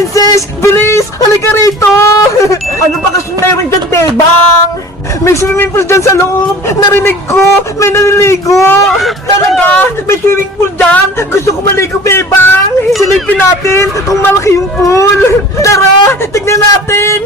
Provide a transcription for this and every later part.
Princess! Bilis! Halika rito! Ano ba kasi meron dyan, Bebang? May swimming pool dyan sa loob! Narinig ko! May naliligo! Talaga? May swimming pool dyan? Gusto ko maligo, Bebang! Silipin natin kung malaki yung pool! Tara! Tignan natin!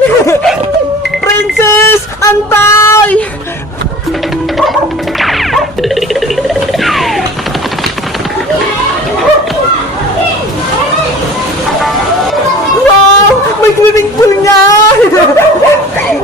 Princess! Antay! Wow! May swimming pool niya!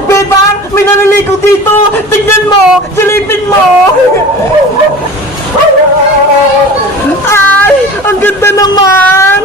Bebang! May naliligo dito! Tignan mo! Silipin mo! Ay! Ang ganda naman!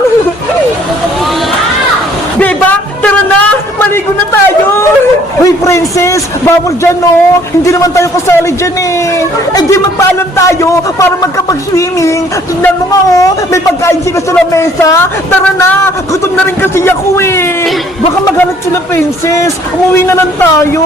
Bebang! Tara na! Maligo na tayo! Hoy, Princess! Bawal dyan, no? Hindi naman tayo kasali dyan, eh! Eh, di magpaalam tayo para magkapag-swimming! Tignan mo nga, oh! May pagkain sila sa lamesa! Tara na! Gutom na rin kasi ako, eh! Baka maghanap sila, Princess! Umuwi na lang tayo!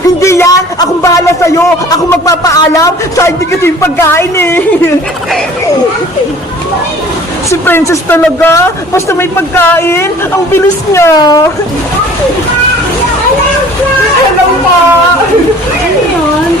Hindi yan! Akong bahala sa'yo! Ako magpapaalam! Sa hindi kasi yung pagkain, eh! Si Princess talaga! Basta may pagkain! Ang bilis niya! Hello po! Ano yun?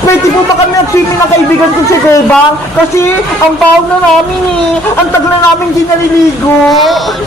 Pwede po ba kami nag-swimming na kaibigan ko si Bebang? Kasi ang baho na namin eh. Ang tagal na namin di naliligo.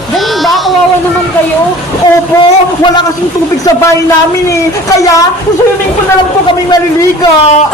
Ganun ba? Kawawa naman kayo. Opo, wala kasing tubig sa bahay namin eh. Kaya, sa swimming pool na lang po kami maliligo.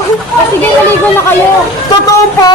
Sige, naligo na kayo. Totoo po!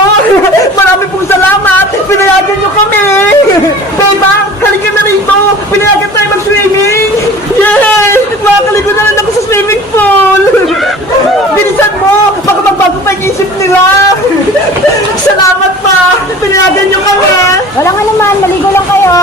Marami pong salamat! Pinayagan niyo kami! Bebang, halika na rito! Pinayagan tayo mag-swimming! Yay! Makakaligo na lang ako sa swimming pool! Bilisan mo! Baka magbago pa yung isip nila! Salamat pa! Pinayagan niyo kami! Wala nga naman, maligo lang kayo.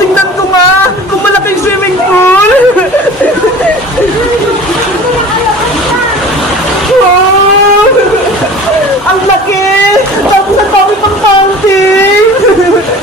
Tingnan ko nga kung malaking swimming pool! Wow! Ang laki! Tapos ang dami pang fountain!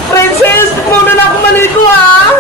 Princess, muna na ako maligo, ha!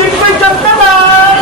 Big boy, jump ka lang!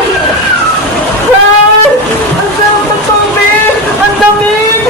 Ay! Ang sarap ng tubig! Ang damig!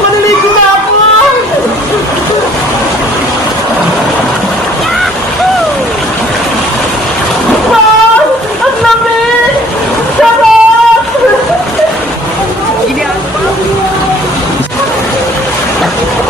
Maliligo na ako! Wow! Ang lamig! Sarap!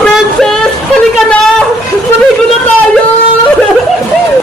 Princess! Halika na! Maligo na tayo!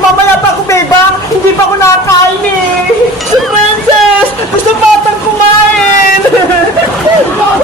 Mamaya pa ako, Bebang! Hindi pa ako nakakain eh! Si Princess! Gusto patang kumain!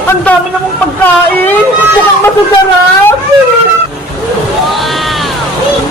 Ang dami namang pagkain! Mukhang masasarap!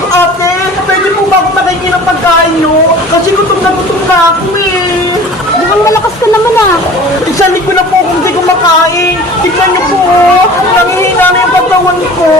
Ate, pwede po ba ako makikin ng pagkain nyo? Kasi gutom na ako eh! Mukhang malakas ka naman ah. Isang linggo na po kung hindi ko makain. Tignan niyo po, nangihina na yung katawan ko.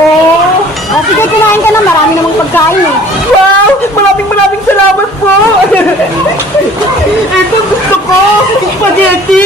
Sige, kinain ka na. Marami namang pagkain eh. Wow! Maraming salamat po. Ito gusto ko, spaghetti.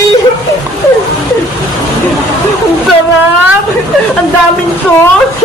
Ang sarap. Ang daming sauce.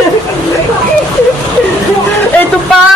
Ito pa,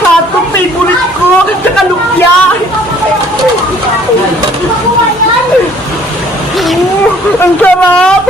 hotdog favorite ko, tsaka lumpia. Ang sarap!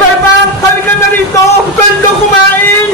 Bebang, halika na rito! Pwede ko kumain!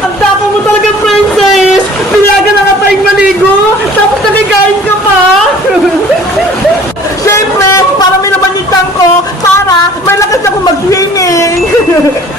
Ang tapa mo talaga, Princess! Pinayagan na nga tayong maligo, tapos nakikain ka pa! Siyempre, para may namanitang ko, para may lakas ako mag-swimming!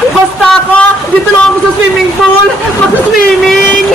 Basta ako, dito lang ako sa swimming pool, mag-swimming!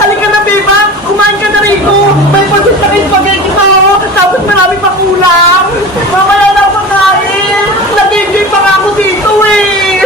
Halika na, Bebang! Kumain ka na rito! May pasit na kayo spaghetti ko! Tapos marami pa kulang! Mamaya na ako makain! Nag-enjoy pa nga ako dito eh!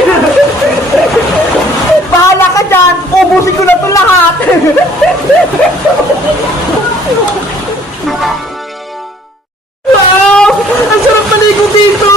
Bahala ka dyan! Ubusin ko na ito lahat! Wow! Ang sarap maligo dito!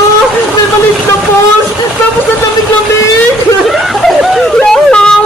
May maliit na pools! Tapos ang lamig-lamig! Wow!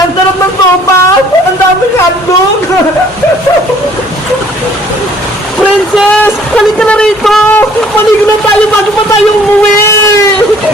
Ang sarap ng sopa! Ang daming hotdog! Princess! Halika na rito! Maligo na tayo bago pa tayo umuwi!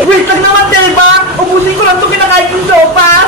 Wait lang naman, Deba! Ubusin ko lang ito kinakain yung sopa!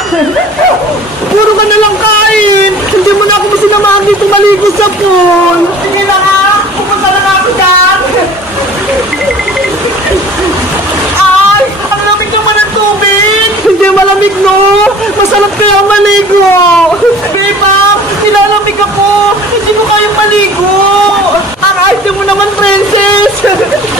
Puro ka na lang kain! Hindi mo na ako masinamahan dito maligo sa pool! Sige na nga! Pupunta na nga ako dyan!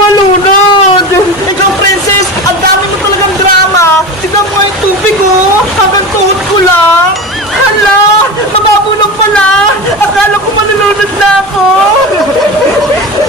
Tumalunod! Ikaw, princess, ang dami mo talagang drama. Tignan mo nga yung tubig, oh. Hanggang tuhod ko lang. Hala, mababulong pala. Akala ko malulunod na ako.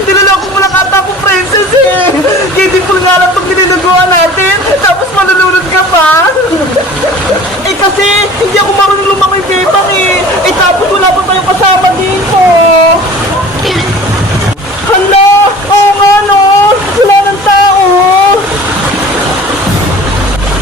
Niloloko mo lang ata ako, princess, eh. Kaya di ko nga lang itong nililuguan natin. Tapos malulunod ka pa. Eh kasi, hindi ako marunong lumangoy bebang, eh. Eh tapos wala pa tayong kasama dito. Hala! Oo nga no! Wala ng tao!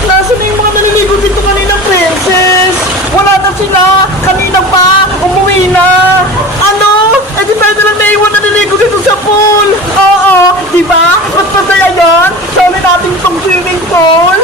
Nasaan na yung mga naliligo dito kanina, princess? Wala na sila! Kanina pa! Umuwi na! Ano? Eh di pwede lang naiwan na naliligo dito sa pool! Oo! Di ba? Mas masaya yun! Sali natin itong swimming pool!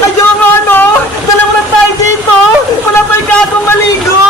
Ayaw nga no! Dalawa lang tayo dito! Wala pa yung gagawang maligo!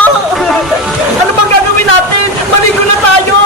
Ano bang gagawin natin? Maligo na tayo!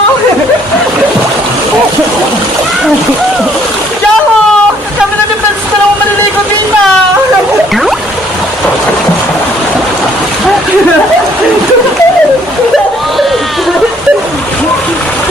Yaho! Kami na din pwede sa dalawang maliligo din na!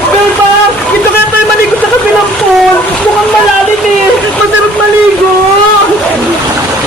Beba! Ito kaya tayo maligo sa kabilang pool! Mukhang malalim eh! Masarap maligo!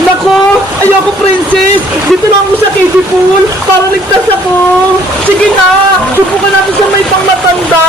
Nako! Ayoko, princess! Dito lang ako sa kiddie pool para ligtas ako! Sige na! Subukan natin sa may pangmatanda!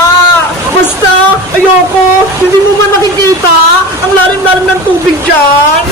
Basta! Ayoko! Hindi mo ba nakikita? Ang lalim-lalim ng tubig dyan!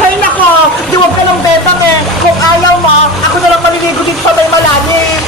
Hay nako! Di wag ka lang betang eh! Kung ayaw mo, ako na lang maliligo dito sa may malalim!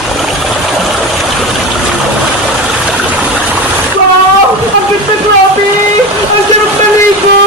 Wow! Ang ganda, grabe! Ang sarap maligo!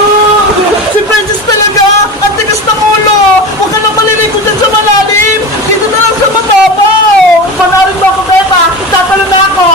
Si Princess talaga! Ang tigas ng ulo! Huwag ka nang maliligo dyan sa malalim! Dito na lang sa mababaw! Panarin mo ako, Beba! Tatalo na ako!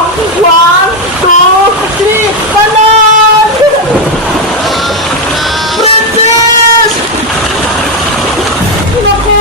1, 2, 3, talan! Princess! Naku!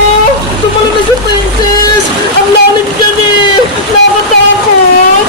Tumalo na si Princess! Ang lalim dyan eh! Nakatakot!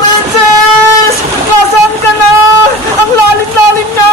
Princess! Nasaan ka na? Ang lalim-lalim na!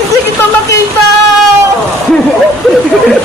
Hindi kita makita!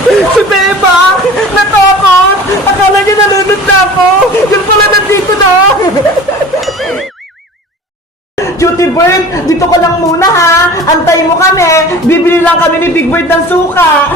Si Beba! Natakot! Akala niya nalunod na ako! Yun pala nandito na! Cutie Bird, dito ka lang muna ha! Antayin mo kami! Bibili lang kami ni Big Bird ng suka!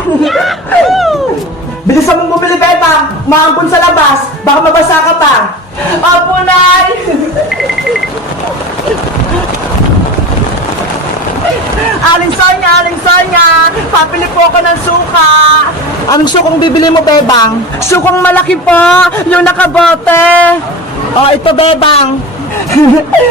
Bilisan mong bumili, Beba! Maampun sa labas! Baka mabasa ka pa! Apo, Nay! Aling Sonya! Papili po ako ng suka! Anong sukang bibili mo, Bebang? Sukang malaki po! Yung nakabote! Oh, ito, Bebang!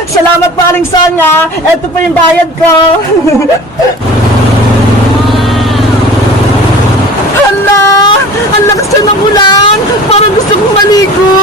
Salamat po, Aling Sonya! Ito po yung bayad ko! Hala! Ang lakas na ng ulan! Parang gusto kong maligo!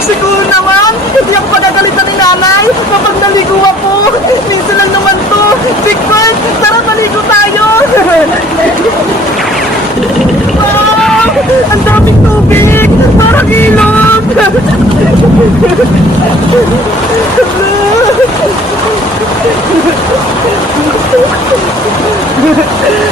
Siguro naman, hindi ako pagagalitan ni nanay kapag naligo ako! Minsan lang naman to! Big Bird, tara maligo tayo! Wow! Ang daming tubig! Parang ilog!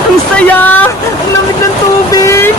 Ang saya! Ang lamig ng tubig!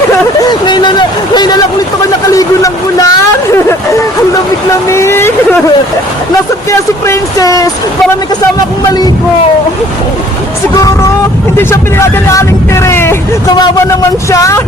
Ngayon na lang ulit ako nakaligo ng ulan! Ang lamig-lamig! Nasaan kaya si Princess? Para may kasama akong maligo! Siguro, hindi siya pinayagan ni Aling Tere! Kawawa naman siya!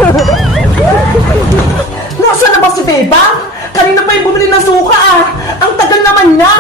Nasaan na ba si Beba? Kanina pa yung bumili ng suka ah! Ang tagal naman niya!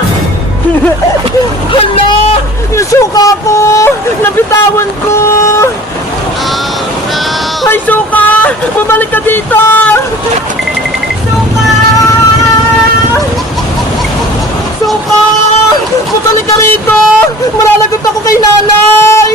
Hala! Yung suka ko! Nabitawan ko! Oh no! Ay, suka! Bumalik ka dito! Suka! Suka! Bumalik ka rito! Malalagot ako kay nanay!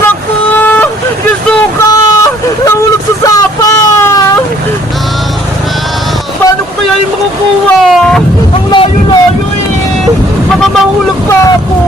Naku! Yung suka! Nahulog sa sapa! Paano ko kaya yung makukuha? Ang layo-layo eh! Baka mahulog pa ako!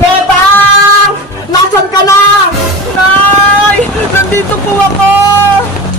Bebang! Nasaan ka na? Nay! Nandito po ako!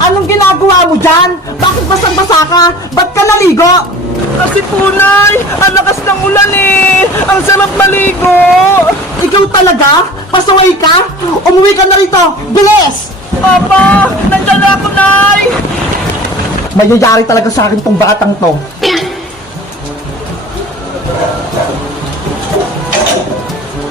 Anong ginagawa mo dyan? Bakit basang-basa ka? Ba't ka naligo? Kasi po, Nay! Ang lakas ng ulan eh! Ang sarap maligo! Ikaw talaga? Pasaway ka? Umuwi ka na rito! Bilis! Papa! Nandiyan na ako, Nay! Mayayari talaga sa akin tong batang to.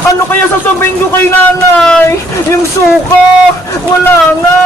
Ano kaya sasabihin ko kay nanay? Yung suka, wala na.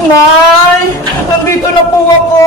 Nay, nandito na po ako.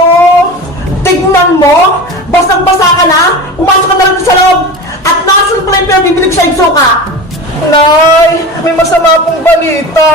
Tignan mo, basang-basa ka na, pumasok ka na lang sa loob. At nasan pala yung pinabibili sa yung suka? Nay, may masama pong balita.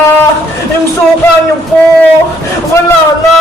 Yung suka niyo po, wala na.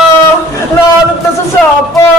Nahanap na sa sapa.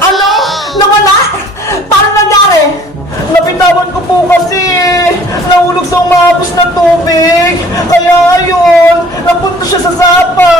Ano? Nawala? Paano nangyari? Napitawan ko po kasi. Nahulog sa umahapos na tubig. Kaya ayun, napunta siya sa sapa.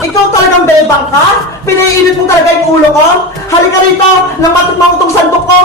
Ikaw talagang bebang ka? Pinaiinit mo talaga yung ulo ko? Halika rito, nang matikman ko tong sandok ko.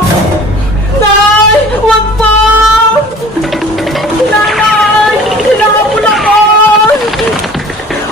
Nay! Wag po! Nanay! Kailangan ko na ko!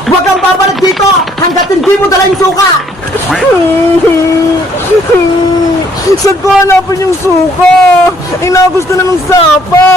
Huwag kang babalik dito hanggat hindi mo dala yung suka! Saan ko hanapin yung suka? Inagos ko na ng sapa!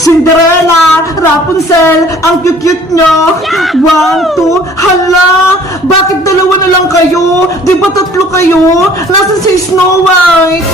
Cinderella, Rapunzel, ang cute-cute nyo. 1, 2, hala! Bakit dalawa na lang kayo? Di ba tatlo kayo? Nasaan si Snow White?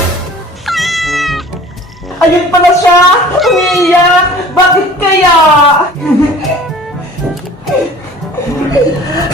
Ayun pala siya! Umiiyak! Bakit kaya?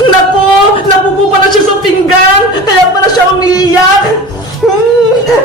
Naku! Napupo pala siya sa pinggan! Kaya pala siya umiiyak!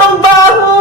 Ang baho!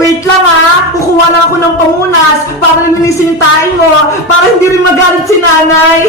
Wait lang ha! Kukuha na ako ng pamunas para linisin yung tayo mo para hindi rin magalit si nanay!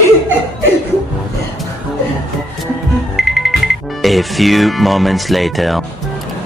A few moments later.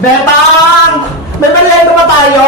Bebang! May merienda ba tayo?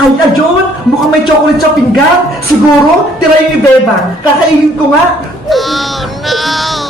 Ay, ayun! Mukhang may chocolate sa pinggan! Siguro, tira yung ni Bebang! Kakainin ko nga! Oh no!